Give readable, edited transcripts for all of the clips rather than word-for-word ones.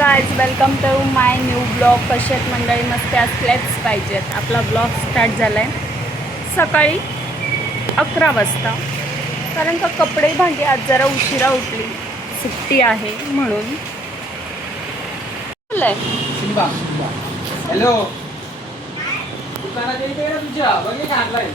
Guys, welcome to my new blog. कसे आहेत मंडळी? मस्त असल्याच पाहिजेत. आपला ब्लॉग स्टार्ट झाला आहे सकाळी 11 वाजता, कारण का कपडे भांडी आज जरा उशिरा उठली, सुट्टी आहे म्हणून. हॅलो, दुकानात येते ना तुझ्या बघे आणलाय.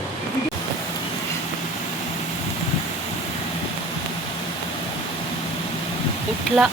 उठला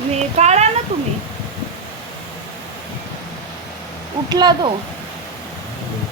मी काढा ना तुम्ही. उठला तो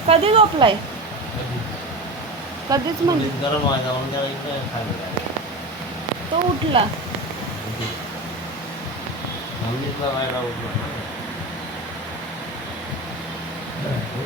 कधी झोपलाय? कधीच म्हणजे तो उठला.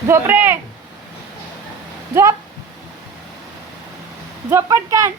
झोप रे, झोप झोप पटकन.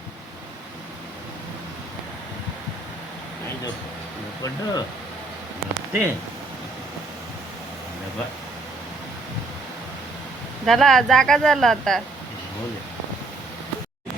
झाला, जागा झाला आता.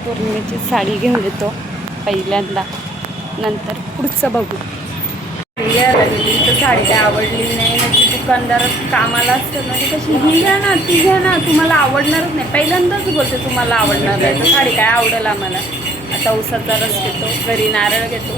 पौर्णिमेची साडी घेऊन येतो पहिल्यांदा, नंतर पुढचं बघू. तर साडी काय आवडली नाही ना, ती दुकानदार कामाला असतं ना, कशी ही घ्या ना ती घ्या ना, तुम्हाला आवडणारच नाही. पहिल्यांदाच बोलते तुम्हाला आवडणार नाही, तर साडी काय आवडेल आम्हाला. आता उसाचा रस घेतो, घरी नारळ घेतो.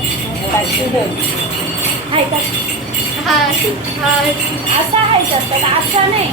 हाय का असा आहे तर असा नाही.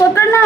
पकड ना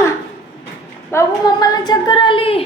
बाबू, मम्माला चक्कर आली.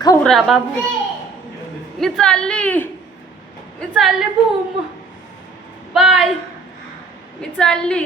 खवरा बाबू, मी चालली बूम, बाय, मी चालली.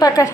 पकड.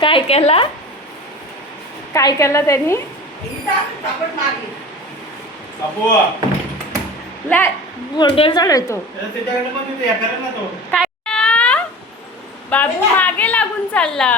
काय केला, काय केलं त्यांनी? गोंडेल झालाय तो. काय बाबू मागे लागून चालला.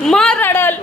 मग रडल.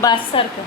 बास सारखं.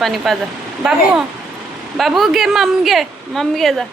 पाणी पाजा. बाबू बाबू घे, मम घे जा.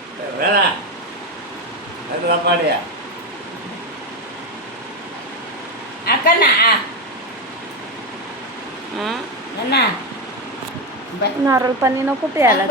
नारळ पाणी नको प्यायला.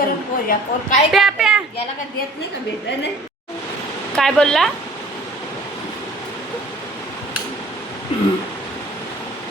प्या प्या. काय बोलला?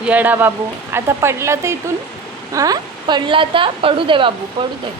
येडा बाबू. आता पडला तर इथून, हा पडला तर पडू दे बाबू, पडू दे.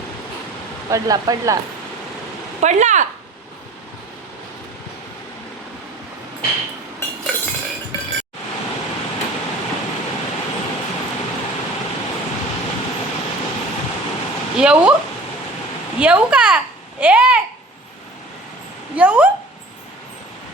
पडला. येऊ का? येऊ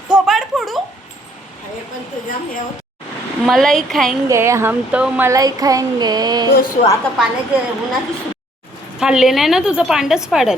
थोबाड फोडू? मलाई खाएंगे हम तो, मलाई खाएंगे. आता पाण्याचे उन्हाची खाल्ले नाही ना, तुझं पांडच पाडल.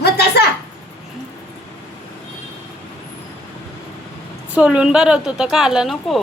मग तसा सोलून भरवतो तर का आला नको.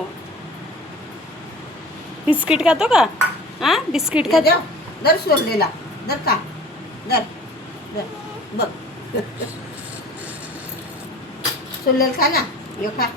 बिस्किट खातो का? हा बिस्किट खातो. दर सोडलेला दर का दर बघ. सोडलेला खा ना. यो खा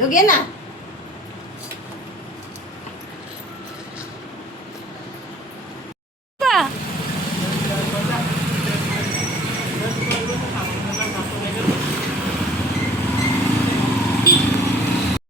यो घे ना.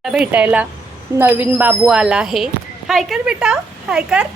भेटायला नवीन बाबू आला आहे. हाय कर बेटा, हाय कर.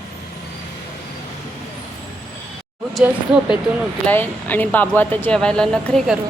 बाबू जस्ट झोपेतून उठलाय आणि बाबू आता जेवायला नखरे करू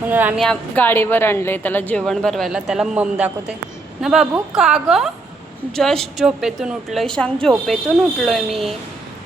म्हणून आम्ही गाडीवर आणले त्याला जेवण भरवायला. त्याला मम दाखवते ना बाबू. का ग? जस्ट झोपेतून उठलोय. सांग झोपेतून उठलोय मी.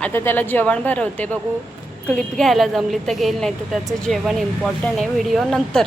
आता त्याला जेवण भरवते. बघू क्लिप घ्यायला जमली तर गेल, नाही तर त्याचं जेवण इम्पॉर्टंट आहे. व्हिडिओ नंतर.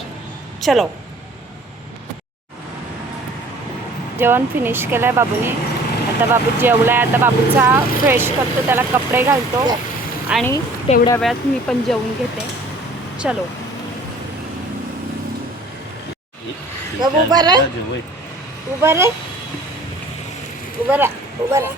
चलो. जेवण फिनिश केलं आहे बाबूने. आता बाबू जेवला आहे. आता बाबूचा फ्रेश करतो, त्याला कपडे घालतो आणि तेवढ्या वेळात मी पण जेवून घेते. चलो. बाबू उभा राह, उभा राह, उभा राह, उभा राह.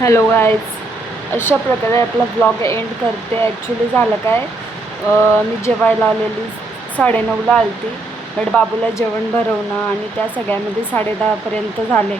हॅलो गाईज, अशा प्रकारे आपला ब्लॉग एंड करते. ॲक्च्युली झालं काय, मी जेवायला आलेली 9:30ला आलती, बट बाबूला जेवण भरवणं आणि त्या सगळ्यामध्ये 10:30पर्यंत झाले.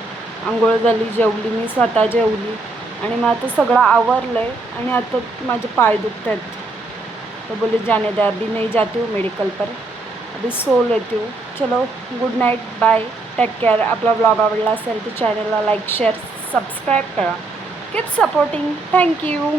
आंघोळ झाली, जेवली, मी स्वतः जेवली आणि मग आता सगळं आवरलं आहे आणि आता माझे पाय दुखत आहेत. तो बोले जाने दे, अभी नहीं जाती हूँ मेडिकल पर, अभी सो लेती हूँ. चलो, good night, bye, take care. आपला ब्लॉग आवडला असेल तर चॅनलला लाईक, शेअर, सबस्क्राईब करा. Keep supporting. थँक्यू.